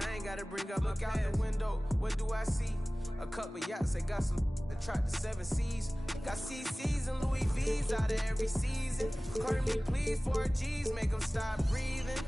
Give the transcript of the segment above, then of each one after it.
I ain't gotta bring up. Look out the window, what do I see? A couple yachts, I got some attract the 7 C's. Got CC's and Louis V's out of every season. Cardi me please, 4 G's, make them stop breathing.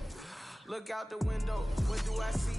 Look out the window, what do I see?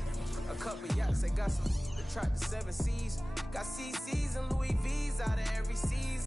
A couple yachts, I got some attract the 7 C's. Got CC's and Louis V's out of every season.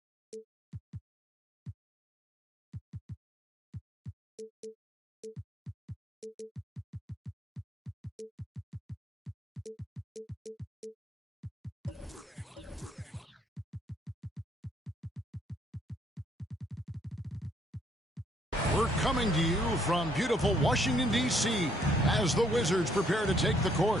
We're coming to you from beautiful Washington, D.C. as the Wizards prepare to take the court.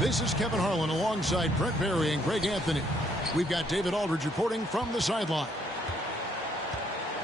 This is Kevin Harlan alongside Brent Barry and Greg Anthony. We've got David Aldridge reporting from the sideline.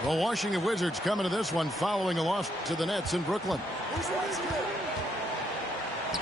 The Washington Wizards coming to this one following a loss to the Nets in Brooklyn.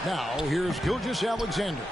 Now, here's Gilgeous-Alexander.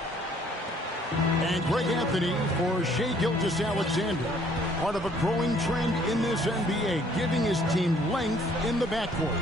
And Greg Anthony for Shai Gilgeous-Alexander. Part of a growing trend in this NBA, giving his team length in the backcourt.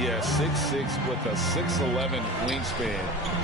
Yeah, 6'6" with a 6'11" wingspan.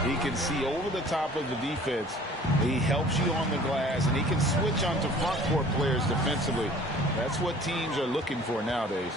He can see over the top of the defense. He helps you on the glass, and he can switch onto front court players defensively. That's what teams are looking for nowadays.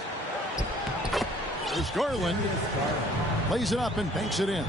There's Garland. Lays it up and banks it in.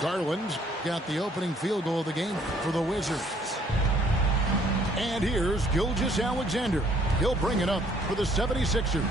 Garland's got the opening field goal of the game for the Wizards. And here's Gilgeous-Alexander. He'll bring it up for the 76ers.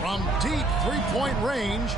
From deep three-point range,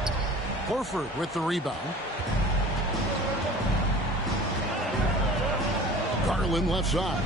Horford with the rebound. Garland left side.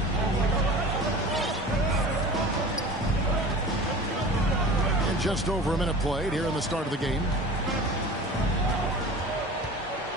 And just over a minute played here in the start of the game.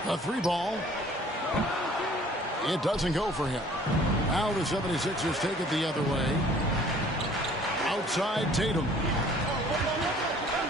A 3-ball. It doesn't go for him. Now the 76ers take it the other way. Outside Tatum.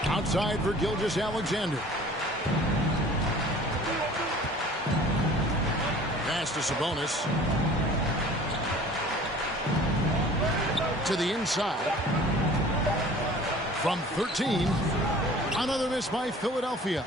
Outside for Gilgeous-Alexander. Pass to Sabonis. To the inside. From 13. Another miss by Philadelphia.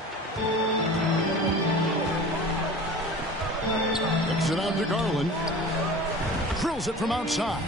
Kicks it out to Garland. Drills it from outside.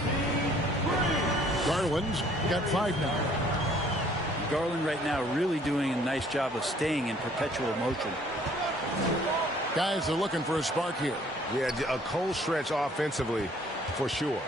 Garland's got 5 now. Garland right now really doing a nice job of staying in perpetual motion. Guys are looking for a spark here. Yeah, a cold stretch offensively for sure.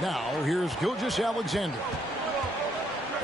Now here's Gilgeous-Alexander.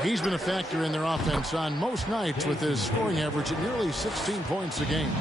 He's been a factor in their offense on most nights with his scoring average at nearly 16 points a game.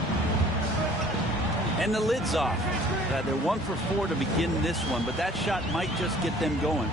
And the lid's off. They're 1 for 4 to begin this one, but that shot might just get them going.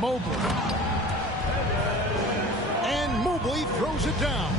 Mobley. And Mobley throws it down.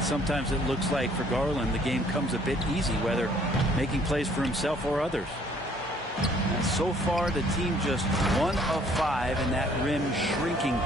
Sometimes it looks like for Garland the game comes a bit easy, whether making plays for himself or others. And so far the team just 1 of 5 and that rim shrinking.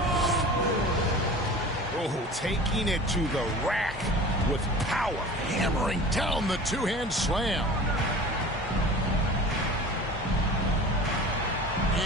Oh, taking it to the rack with power. Hammering down the two-hand slam.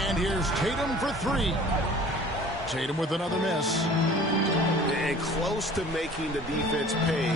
And here's Tatum for three. Tatum with another miss. And close to making the defense pay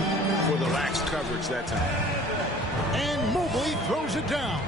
for the lax coverage that time. And Mobley throws it down.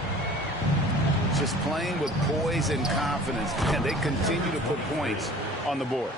Just playing with poise and confidence, and they continue to put points on the board.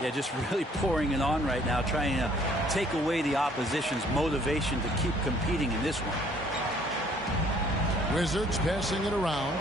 Yeah, just really pouring it on right now, trying to take away the opposition's motivation to keep competing in this one. Wizards passing it around.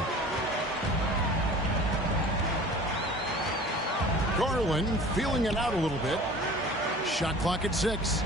Garland feeling it out a little bit. Shot clock at 6.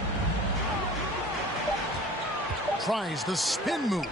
Tries the spin move.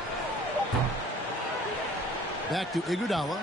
Back to Iguodala.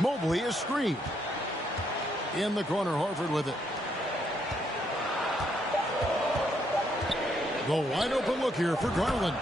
Mobley is screened. In the corner, Horford with it. The wide open look here for Garland.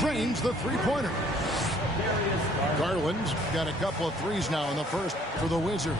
Drains the three-pointer. Garland's got a couple of threes now in the first for the Wizards.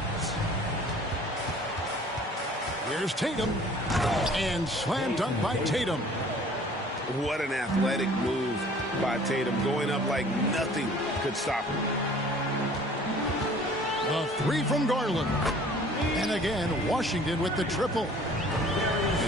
Here's Tatum. And slam dunk by Tatum. What an athletic move by Tatum, going up like nothing could stop him. The three from Garland. And again, Washington with the triple.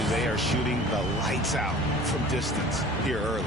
They are shooting the lights out from distance here early.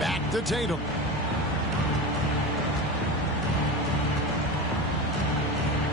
Back to Tatum.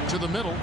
To the middle.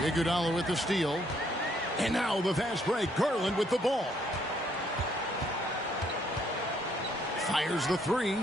Iguodala with the steal. And now the fast break. Garland with the ball. Fires the three.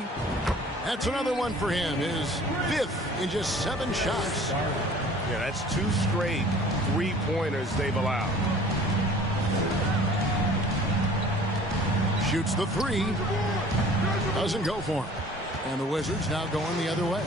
That's another one for him. His 5th in just 7 shots. Yeah, that's 2 straight three-pointers they've allowed. Shoots the three. Doesn't go for him. And the Wizards now going the other way.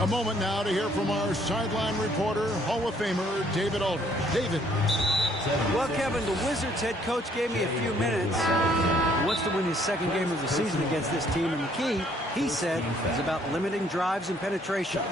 A moment now to hear from our sideline reporter, Hall of Famer David Aldridge. David. Well, Kevin, the Wizards head coach gave me a few minutes. He wants to win his 2nd game of the season against this team, and the key, he said, is about limiting drives and penetration.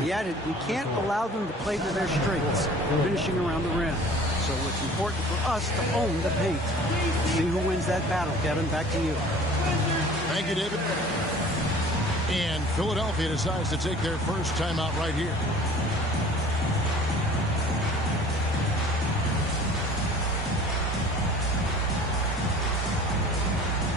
He added, we can't allow them to play to their strengths, finishing around the rim. So it's important for us to own the paint. See who wins that battle, Kevin. Back to you. Thank you, David. And Philadelphia decides to take their first timeout right here.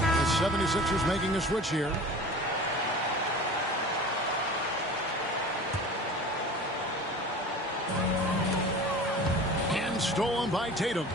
The 76ers making a switch here. Stolen by Tatum.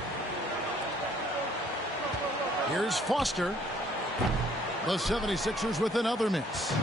Here's Foster. The 76ers with another miss.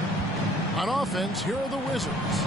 On offense, here are the Wizards.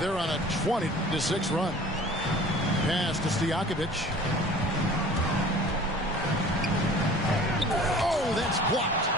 They're on a 20-6 run. Pass to Stojakovic. Oh, that's blocked.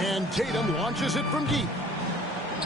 And Tatum launches it from deep.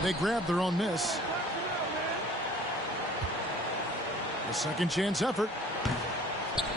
They grab their own miss. A second chance effort.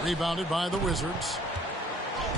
Rebounded by the Wizards.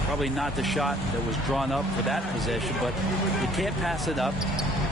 Probably not the shot that was drawn up for that possession, but you can't pass it up,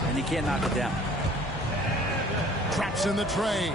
and you can't knock it down. Traps in the tray.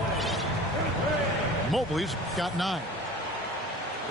Mobley's got 9.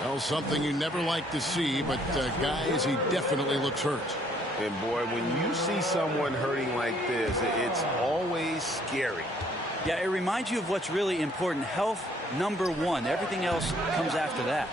Well, something you never like to see, but guys, he definitely looks hurt. And boy, when you see someone hurting like this, it's always scary. Yeah, it reminds you of what's really important. Health, number 1. Everything else comes after that.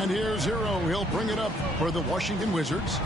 And here's Hero. He'll bring it up for the Washington Wizards.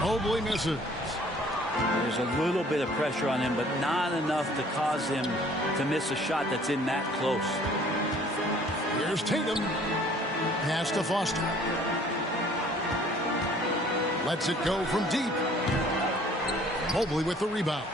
Mobley misses. There's a little bit of pressure on him, but not enough to cause him to miss a shot that's in that close. Here's Tatum. Pass to Foster. Lets it go from deep. Mobley with the rebound.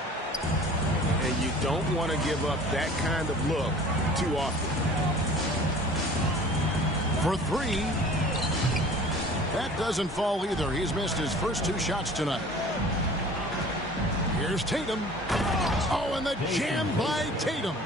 And you don't want to give up that kind of look too often. For 3. That doesn't fall either. He's missed his first 2 shots tonight. Here's Tatum. Oh, and the jam by Tatum.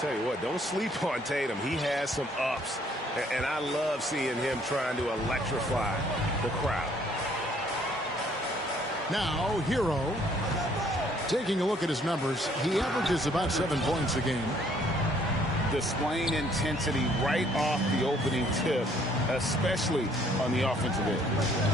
Tell you what, don't sleep on Tatum. He has some ups, and I love seeing him trying to electrify the crowd. Now, Hero. Taking a look at his numbers, he averages about 7 points a game. Displaying intensity right off the opening tip, especially on the offensive end.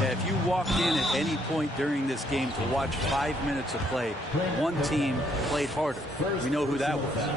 Yeah, if you walked in at any point during this game to watch 5 minutes of play, one team played harder. We know who that was.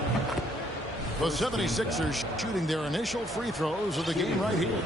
The 76ers shooting their initial free throws of the game right here.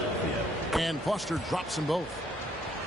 And Foster drops them both.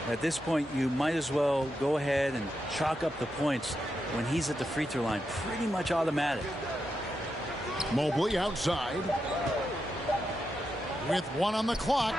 At this point, you might as well go ahead and chalk up the points when he's at the free throw line. Pretty much automatic. Mobley outside. With 1 on the clock,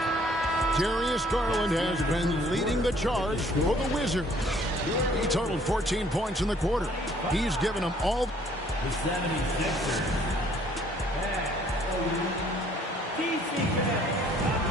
Darius Garland has been leading the charge for the Wizards. He totaled 14 points in the quarter. He's given them all. The 76ers.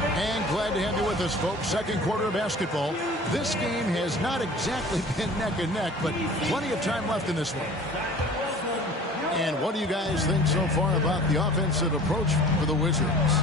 And glad to have you with us, folks. Second quarter of basketball. This game has not exactly been neck and neck, but plenty of time left in this one. And what do you guys think so far about the offensive approach for the Wizards?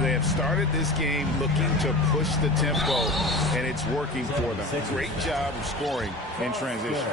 They have started this game looking to push the tempo, and it's working for them. Great job of scoring in transition.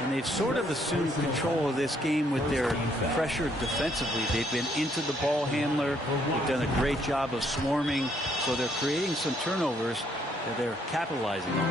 And they've sort of assumed control of this game with their pressure defensively. They've been into the ball handler. They've done a great job of swarming. So they're creating some turnovers that they're capitalizing on.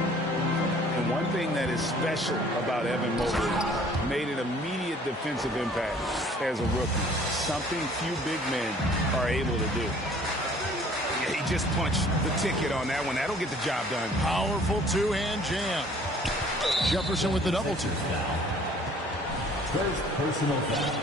And one thing that is special about Evan Mobley, made an immediate defensive impact as a rookie. Something few big men are able to do. Yeah, he just punched the ticket on that one. That'll get the job done. Powerful two-hand jam. Jefferson with the double team. First personal foul.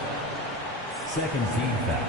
Second team foul.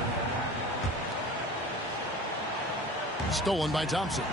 Stolen by Thompson.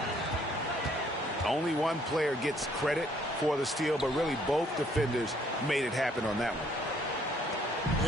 Only one player gets credit for the steal, but really both defenders made it happen on that one.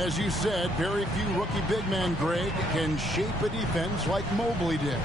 As you said, very few rookie big men, Greg, can shape a defense like Mobley did.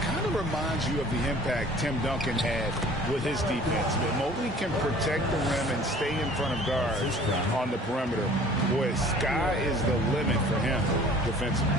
Kind of reminds you of the impact Tim Duncan had with his defense. But Mobley can protect the rim and stay in front of guards on the perimeter. Boy, sky is the limit for him defensively.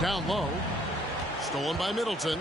Down low. Stolen by Middleton.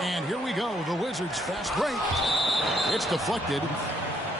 And here we go. The Wizards fast break. It's deflected.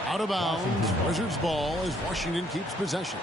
Out of bounds. Wizards ball as Washington keeps possession.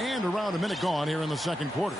And around a minute gone here in the second quarter.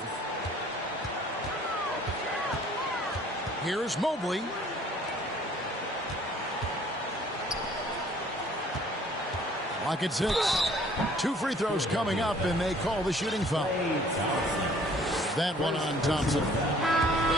Here's Mobley. Clock at 6. 2 free throws coming up, and they call the shooting foul. That one on Thompson.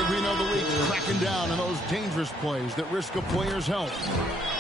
We know the league's cracking down on those dangerous plays that risk a player's health.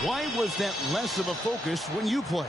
Why was that less of a focus when you play?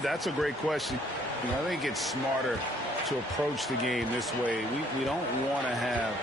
That's a great question. I think it's smarter to approach the game this way. We don't want to have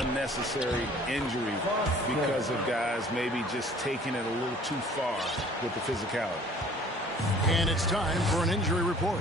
unnecessary injury because of guys maybe just taking it a little too far with the physicality. And it's time for an injury report.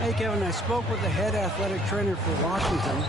Hey, Kevin, I spoke with the head athletic trainer for Washington.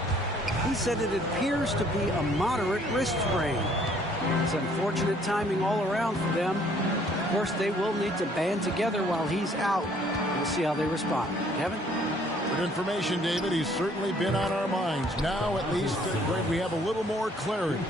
He said it appears to be a moderate wrist sprain. It's unfortunate timing all around for them. Of course, they will need to band together while he's out. We'll see how they respond. Kevin? Good information, David. He's certainly been on our minds. Now, at least, Greg, we have a little more clarity.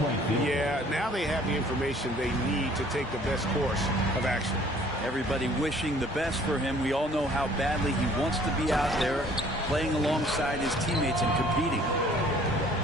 Yeah, now they have the information they need to take the best course of action. Everybody wishing the best for him. We all know how badly he wants to be out there playing alongside his teammates and competing.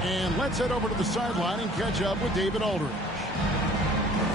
And let's head over to the sideline and catch up with David Aldridge.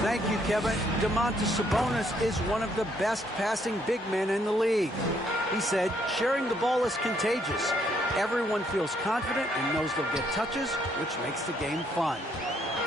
Thank you, Kevin. Domantas Sabonis is one of the best passing big men in the league. He said, sharing the ball is contagious. Everyone feels confident and knows they'll get touches, which makes the game fun.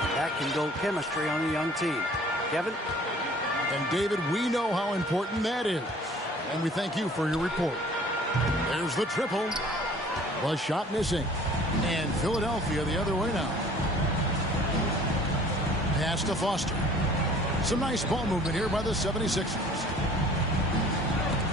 And that can build chemistry on a young team. Kevin? And David, we know how important that is. And we thank you for your report. There's the triple. The shot missing. And Philadelphia the other way now. Pass to Foster. Some nice ball movement here by the 76ers.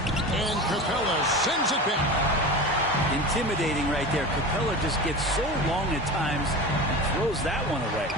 And Capella sends it back. Intimidating right there. Capella just gets so long at times and throws that one away.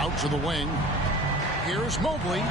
Out to the wing. Here's Mobley.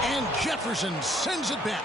And Jefferson sends it back.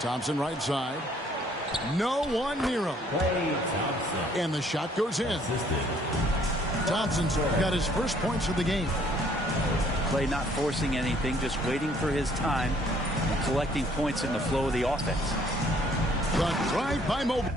Thompson right side. No one near him. And the shot goes in. Thompson's got his first points of the game. Klay not forcing anything, just waiting for his time and collecting points in the flow of the offense. The drive by Mobley.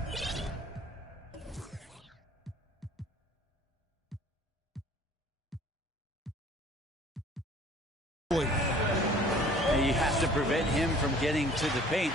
And you have to prevent him from getting to the paint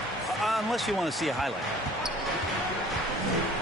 unless you want to see a highlight.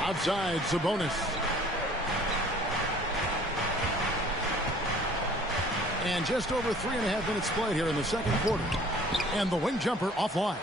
Outside, Sabonis. And just over 3.5 minutes played here in the second quarter. And the wing jumper offline.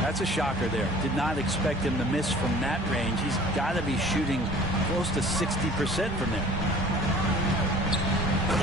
That's a shocker there. Did not expect him to miss from that range. He's got to be shooting close to 60% from there.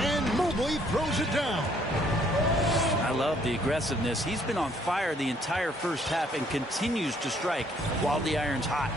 And Mobley throws it down. I love the aggressiveness. He's been on fire the entire first half and continues to strike while the iron's hot.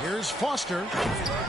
Here's Foster.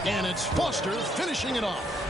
And it's Foster finishing it off.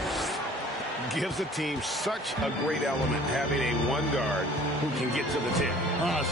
Gives the team such a great element having a one guard who can get to the tip.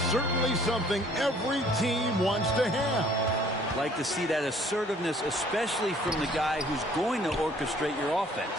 Certainly something every team wants to have. Like to see that assertiveness, especially from the guy who's going to orchestrate your offense.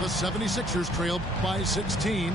The 76ers trail by 16.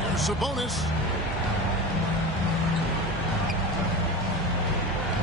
Here's Sabonis.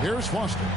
Here's Foster.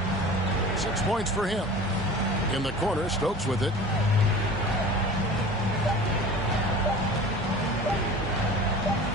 6 points for him. In the corner, Stokes with it.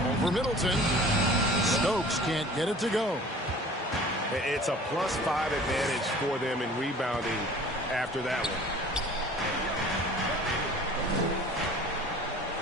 Over Middleton. Stokes can't get it to go. It's a +5 advantage for them in rebounding after that one.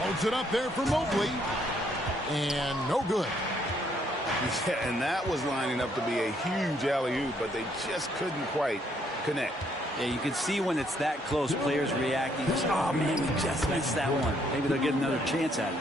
Holds it up there for Mobley. And no good. Yeah, and that was lining up to be a huge alley-oop, but they just couldn't quite connect. Yeah, you can see when it's that close, players reacting. Oh, man, we just missed that one. Maybe they'll get another chance at it.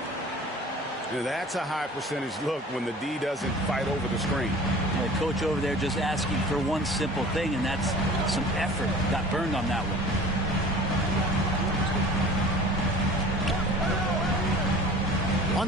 Yeah, that's a high percentage look when the D doesn't fight over the screen. The coach over there just asking for one simple thing, and that's some effort. Got burned on that one.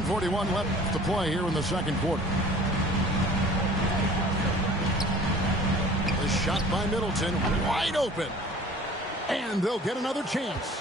.141 left to play here in the second quarter. The shot by Middleton, wide open. And they'll get another chance.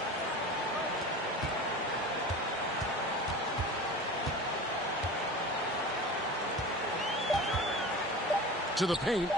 To the paint.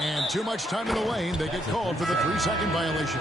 And too much time in the lane. They get called for the 3-second violation.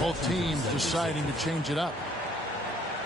Both teams deciding to change it up.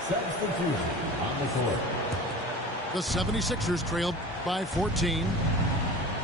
Substitution on the court. The 76ers trail by 14.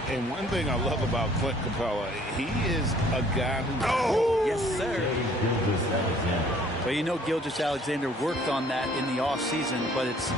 And one thing I love about Clint Capella, he is a guy who... Oh! Yes, sir. Gilgeous-Alexander. Well, you know Gilgeous-Alexander worked on that in the offseason, but it's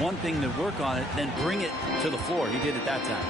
one thing to work on it, then bring it to the floor. He did it that time.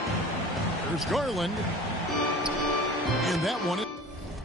There's Garland. And that one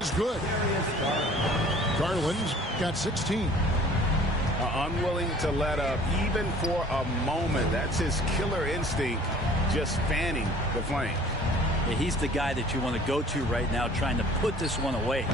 is good. Garland's got 16. Unwilling to let up even for a moment. That's his killer instinct, just fanning the flame. Yeah, he's the guy that you want to go to right now, trying to put this one away.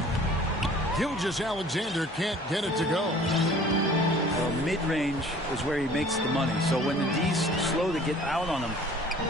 Gilgeous-Alexander can't get it to go. Well, mid-range is where he makes the money. So when the D's slow to get out on him,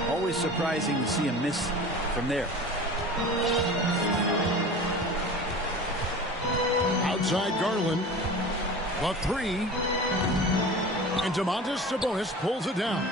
always surprising to see him miss from there. Outside Garland. The 3. And Domantas Sabonis pulls it down.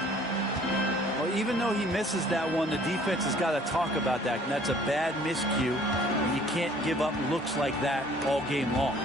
Well, even though he misses that one, the defense has got to talk about that. And that's a bad miscue. And you can't give up looks like that all game long.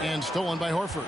And stolen by Horford.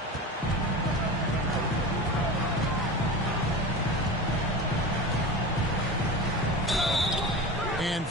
And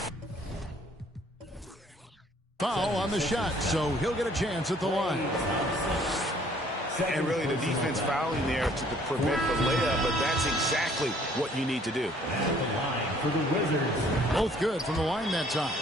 foul on the shot, so he'll get a chance at the line. And really the defense fouling there to prevent the layup, but that's exactly what you need to do. The line for the Wizards. Both good from the line that time.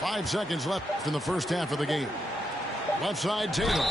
5 seconds left in the first half of the game. Left side, Tatum.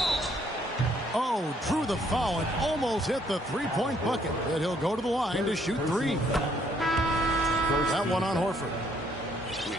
Oh, drew the foul and almost hit the three-point bucket. But he'll go to the line to shoot 3. That one on Horford.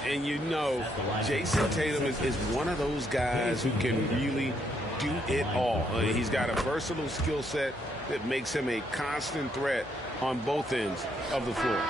And you know, Jason Tatum is one of those guys who can really do it all. He's got a versatile skill set that makes him a constant threat on both ends of the floor.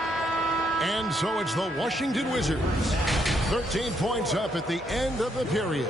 And so it's the Washington Wizards. 13 points up at the end of the period.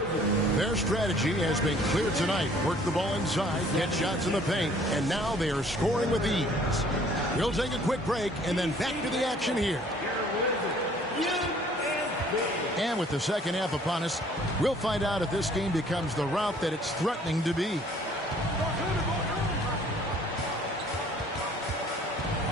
Their strategy has been clear tonight. Work the ball inside, get shots in the paint, and now they are scoring with ease. We'll take a quick break and then back to the action here. And with the second half upon us, we'll find out if this game becomes the route that it's threatening to be.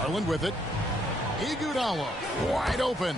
Garland with it. Iguodala wide open.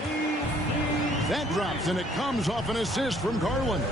That drops, and it comes off an assist from Garland.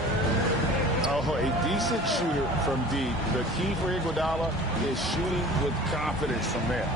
Oh, a decent shooter from deep. The key for Iguodala is shooting with confidence from there.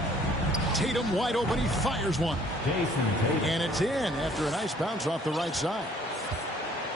Tatum wide open. He fires one. Jason Tatum. And it's in after a nice bounce off the right side.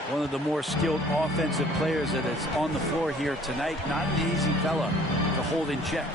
One of the more skilled offensive players that is on the floor here tonight. Not an easy fella to hold in check.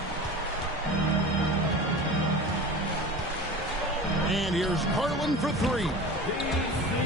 And here's Garland for three.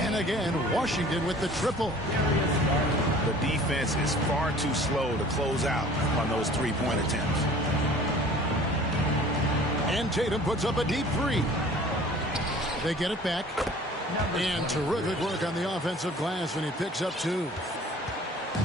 And again, Washington with the triple. The defense is far too slow to close out on those three-point attempts. And Tatum puts up a deep three. They get it back. And terrific work on the offensive glass when he picks up two.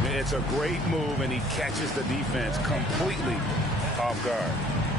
It's a great move, and he catches the defense completely off guard.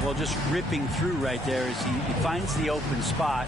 Well, just ripping through right there as he finds the open spot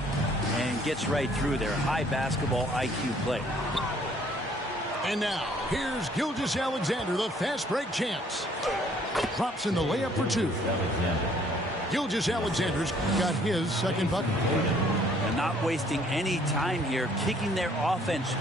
and gets right through there. High basketball IQ play. And now, here's Gilgeous-Alexander, the fast break champs. Drops in the layup for two. Gilgeous-Alexander's got his second bucket. And not wasting any time here, kicking their offense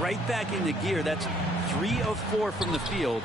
right back into gear. That's 3 of 4 from the field.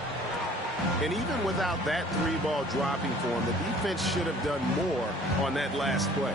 And even without that three ball dropping for him, the defense should have done more on that last play.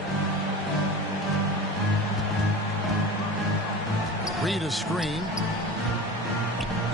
Read a screen.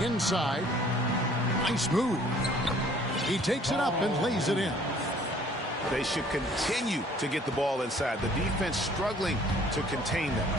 Inside. Nice move. He takes it up and lays it in. They should continue to get the ball inside. The defense struggling to contain them.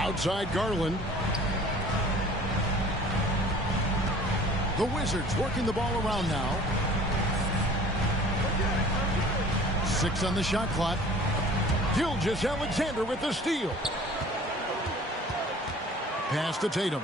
Outside Garland. The Wizards working the ball around now. 6 on the shot clock. Gilgeous-Alexander with the steal. Pass to Tatum.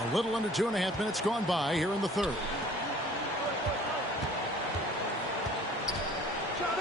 A little under 2.5 minutes gone by here in the third.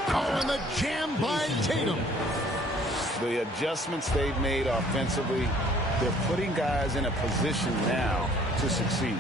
Oh, and the jam by Tatum. The adjustments they've made offensively, they're putting guys in a position now to succeed.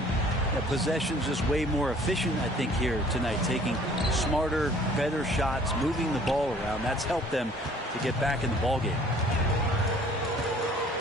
The possession's just way more efficient, I think, here tonight. Taking smarter, better shots, moving the ball around. That's helped them to get back in the ballgame.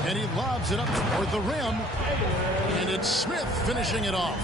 And he lobs it up toward the rim. And it's Smith finishing it off.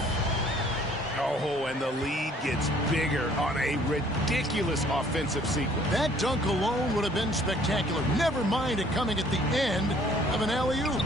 Oh, and the lead gets bigger on a ridiculous offensive sequence. That dunk alone would have been spectacular. Never mind it coming at the end of an alley-oop.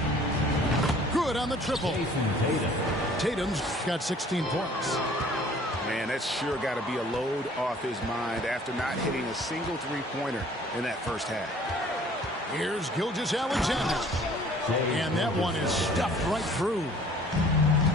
Good on the triple. Tatum's got 16 points. Man, that's sure got to be a load off his mind after not hitting a single three-pointer in that first half. Here's Gilgeous-Alexander. And that one is stuffed right through.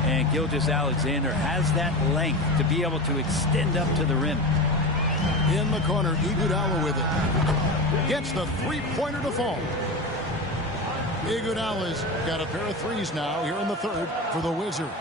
And Gilgeous-Alexander has that length to be able to extend up to the rim. In the corner, Iguodala with it. Gets the three-pointer to fall. Iguodala's got a pair of threes now here in the third for the Wizards.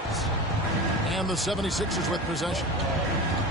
And the 76ers with possession.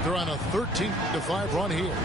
They're on a 13-5 run here.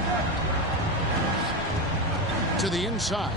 To the inside.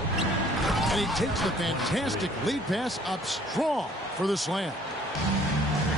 And he takes the fantastic lead pass up strong for the slam.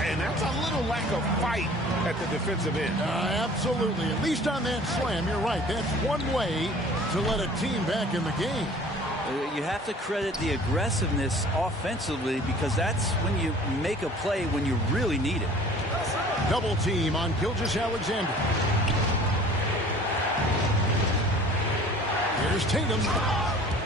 And that's a little lack of fight at the defensive end. Absolutely. At least on that slam, you're right. That's one way to let a team back in the game. You have to credit the aggressiveness offensively because that's when you make a play when you really need it. Double team on Gilgeous-Alexander. Here's Tatum.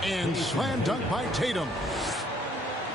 And slam dunk by Tatum.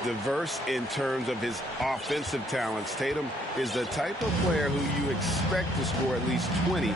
Diverse in terms of his offensive talents. Tatum is the type of player who you expect to score at least 20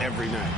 every night.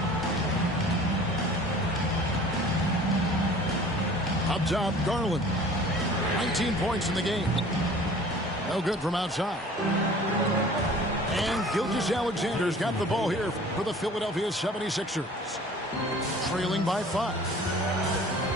Up top, Garland. 19 points in the game. No good from outside. And Gilgeous-Alexander's got the ball here for the Philadelphia 76ers. Trailing by 5.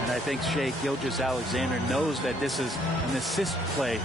And I think Shai Gilgeous-Alexander knows that this is an assist play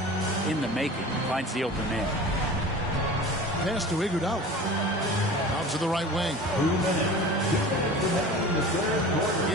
in the making. Finds the open man. Pass to Iguodala. Out to the right wing.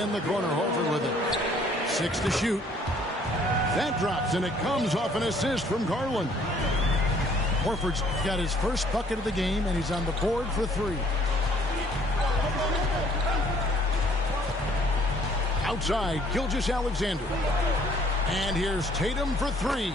In the corner, Horford with it. 6 to shoot. That drops, and it comes off an assist from Garland. Horford's got his first bucket of the game, and he's on the board for 3. Outside, Gilgeous-Alexander. And here's Tatum for 3.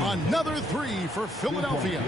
Another 3 for Philadelphia.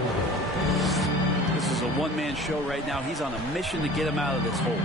This is a one-man show right now. He's on a mission to get him out of this hole.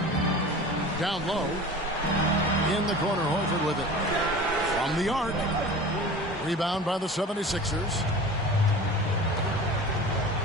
Down low. In the corner, Horford with it. From the arc. Rebound by the 76ers.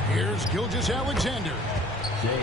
Here's Gilgeous-Alexander.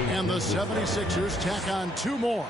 And the 76ers tack on 2 more.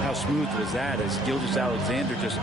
How smooth was that as Gilgeous-Alexander just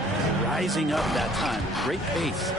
rising up that time. Great pace.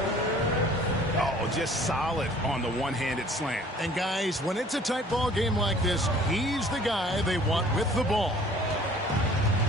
Oh, just solid on the one-handed slam. And guys, when it's a tight ball game like this, he's the guy they want with the ball.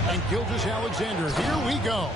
And Gilgeous-Alexander, here we go.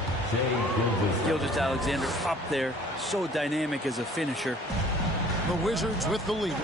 Gilgeous-Alexander up there, so dynamic as a finisher. The Wizards with the lead.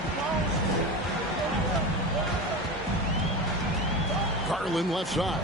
Garland left side.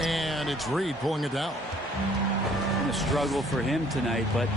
And it's Reed pulling it down. A struggle for him tonight, but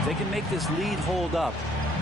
if they can make this lead hold up,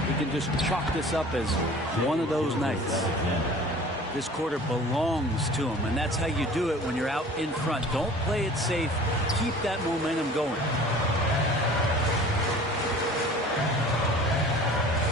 he can just chalk this up as one of those nights. This quarter belongs to him, and that's how you do it when you're out in front. Don't play it safe. Keep that momentum going.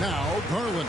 Now Garland.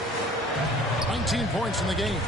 19 points in the game.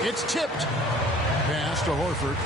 It's tipped. Pass to Horford.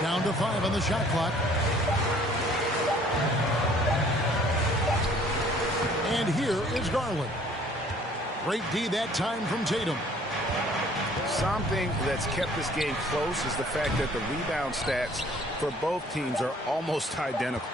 Down to 5 on the shot clock. And here is Garland. Great D that time from Tatum. Something that's kept this game close is the fact that the rebound stats for both teams are almost identical.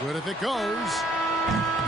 Good if it goes.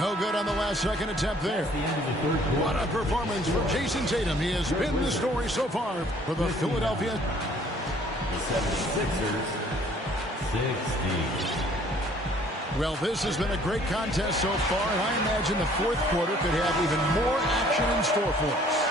No good on the last second attempt there. What a performance for Jason Tatum. He has been the story so far for the Philadelphia 76ers 60. Well, this has been a great contest so far, and I imagine the fourth quarter could have even more action in store for us.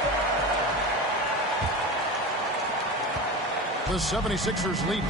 The 76ers lead.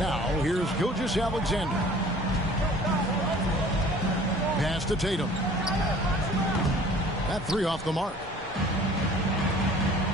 Now, here's Gilgeous-Alexander. Pass to Tatum. That 3 off the mark.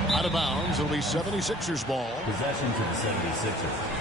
Out of bounds, it'll be 76ers ball. Possession to the 76ers.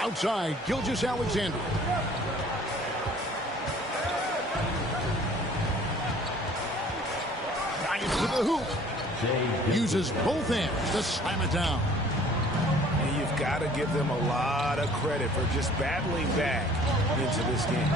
Outside, Gilgeous-Alexander. Drives to the hoop. Uses both hands to slam it down. And you've got to give them a lot of credit for just battling back into this game.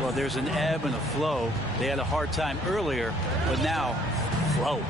Well, there's an ebb and a flow. They had a hard time earlier, but now, flow.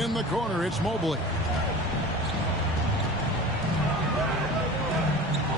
In the corner, it's Mobley.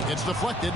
It's deflected.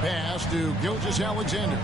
Pass to Gilgeous-Alexander.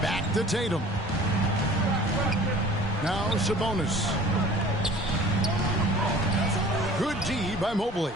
Back to Tatum. Now Sabonis. Good D by Mobley.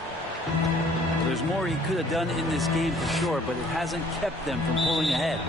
There's more he could have done in this game for sure, but it hasn't kept them from pulling ahead.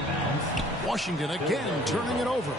Washington again turning it over.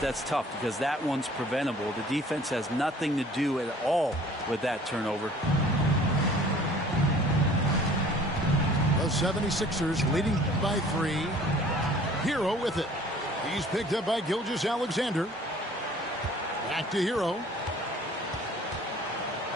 That's tough because that one's preventable. The defense has nothing to do at all with that turnover. The 76ers leading by 3. Hero with it. He's picked up by Gilgeous-Alexander. Back to Hero.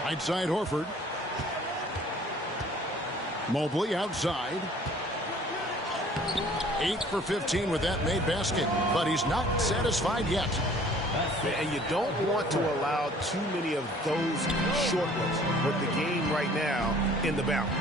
Right side Horford. Mobley outside. 8 for 15 with that made basket, but he's not satisfied yet. And you don't want to allow too many of those short ones with the game right now in the balance.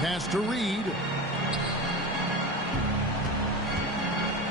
Pass to Reed.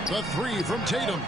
The three from Tatum.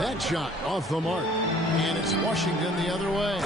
That shot off the mark. And it's Washington the other way.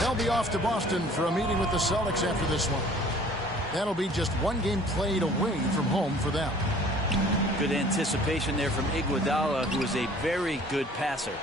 They'll be off to Boston for a meeting with the Celtics after this one. That'll be just one game played away from home for them. Good anticipation there from Iguodala, who is a very good passer.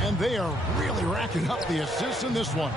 And they are really racking up the assists in this one.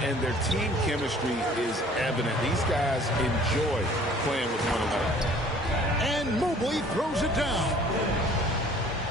And their team chemistry is evident. These guys enjoy playing with one another. And Mobley throws it down.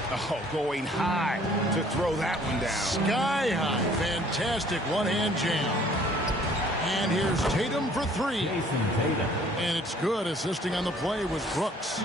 Oh, going high to throw that one down. Sky high. Fantastic one-hand jam. And here's Tatum for three. Jason Tatum. And it's good. Assisting on the play was Brooks.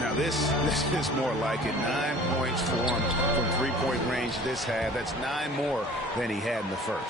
Now this is more like it. 9 points for him from three-point range this half. That's 9 more than he had in the first.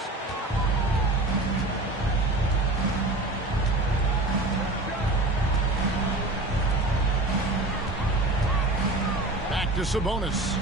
Back to Sabonis.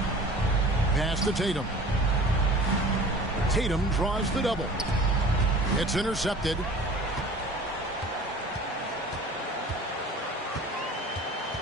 Pass to Tatum. Tatum draws the double. It's intercepted.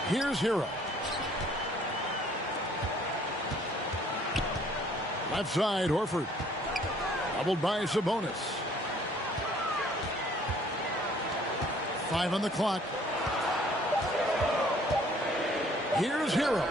Here's Hero. Left side, Horford. Doubled by Sabonis. 5 on the clock. Here's Hero.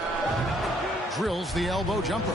Drills the elbow jumper.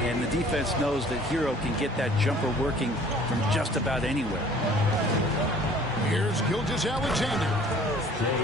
And the defense knows that Hero can get that jumper working from just about anywhere. Here's Gilgeous-Alexander.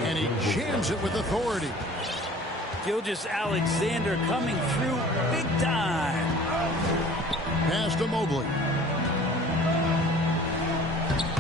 And he jams it with authority. Gilgeous-Alexander coming through big time. Pass to Mobley.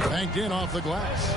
Banked in off the glass.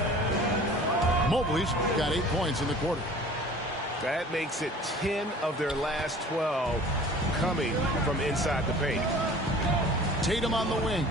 Mobley's got 8 points in the quarter. That makes it 10 of their last 12 coming from inside the paint. Tatum on the wing.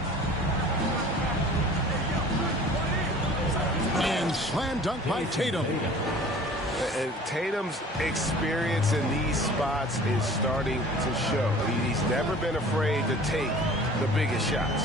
And slam dunk by Tatum. And Tatum's experience in these spots is starting to show. He's never been afraid to take the biggest shots.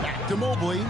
Back to Mobley.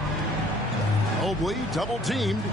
Mobley double teamed.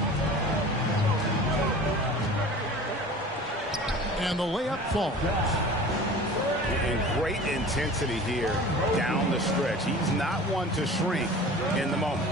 And the layup falls. And great intensity here down the stretch. He's not one to shrink in the moment.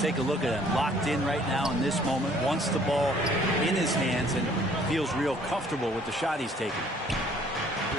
Take a look at him, locked in right now in this moment, wants the ball in his hands and feels real comfortable with the shot he's taking.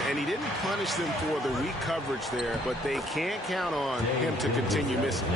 And he didn't punish them for the weak coverage there, but they can't count on him to continue missing.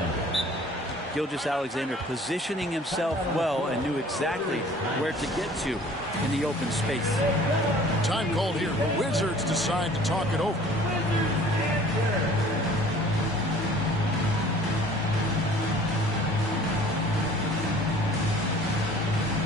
Gilgeous-Alexander positioning himself well and knew exactly where to get to in the open space. Time called here. The Wizards decide to talk it over.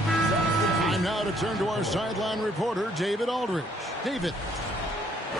Time now to turn to our sideline reporter, David Aldridge. David.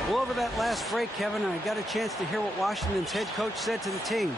Well, over that last break, Kevin, I got a chance to hear what Washington's head coach said to the team.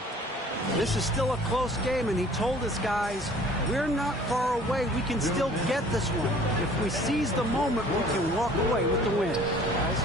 This is still a close game, and he told his guys, we're not far away. We can still get this one. If we seize the moment, we can walk away with the win. Guys.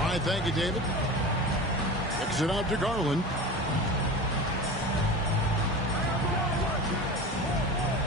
All right, thank you, David. Kicks it out to Garland.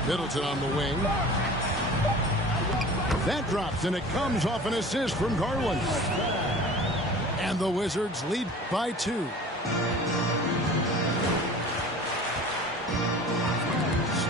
Middleton on the wing. That drops, and it comes off an assist from Garland. And the Wizards lead by 2.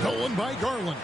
Stolen by Garland.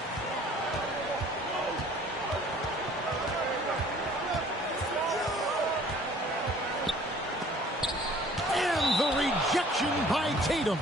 And the rejection by Tatum.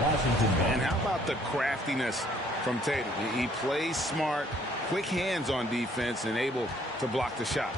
Washington. And how about the craftiness from Tatum? He plays smart, quick hands on defense, and able to block the shot.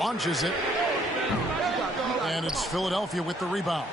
Launches it. And it's Philadelphia with the rebound.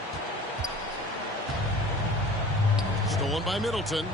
Stolen by Middleton.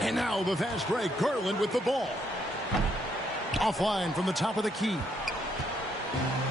And now the fast break. Garland with the ball. Offline from the top of the key.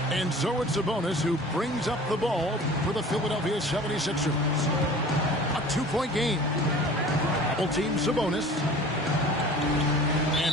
And so it's Sabonis who brings up the ball for the Philadelphia 76ers. A 2-point game. Double team Sabonis.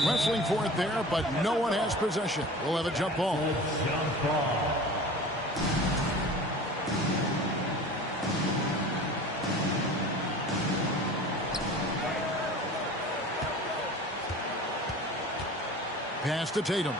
Wrestling for it there, but no one has possession. We'll have a jump ball. Jump ball. Pass to Tatum.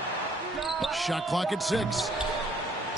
Shot clock at 6.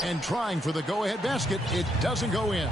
And trying for the go-ahead basket. It doesn't go in.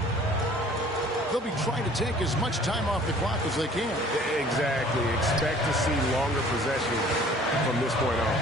They'll be trying to take as much time off the clock as they can. Exactly. Expect to see longer possession from this point on.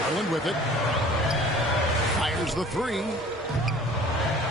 Garland with it. Fires the 3.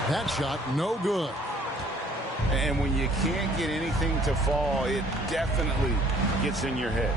That shot no good. And when you can't get anything to fall, it definitely gets in your head.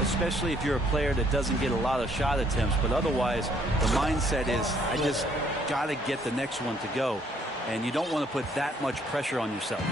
Especially if you're a player that doesn't get a lot of shot attempts. But otherwise, the mindset is, I just got to get the next one to go. And you don't want to put that much pressure on yourself.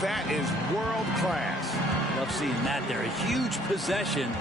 That is world class. Love seeing that there. A huge possession,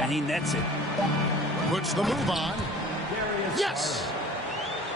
and he nets it. Puts the move on. Yes!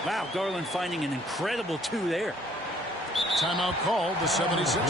Wow, Garland finding an incredible 2 there. Timeout called the 76ers.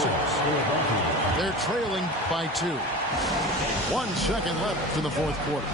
They're trailing by 2. 1 second left in the fourth quarter.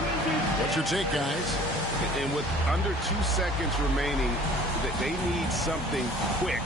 What's your take, guys? And with under 2 seconds remaining, they need something quick.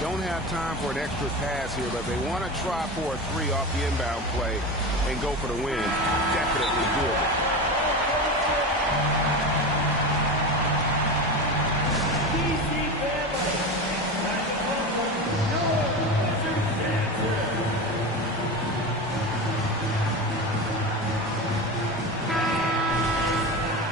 Don't have time for an extra pass here, but they want to try for a 3 off the inbound play and go for the win. Definitely doable.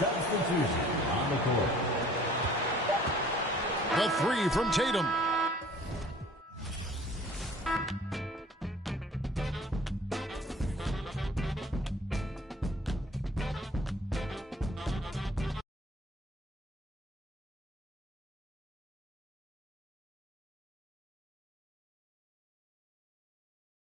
Substitution on the court. The 3 from Tatum.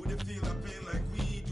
Would you feel a pain like we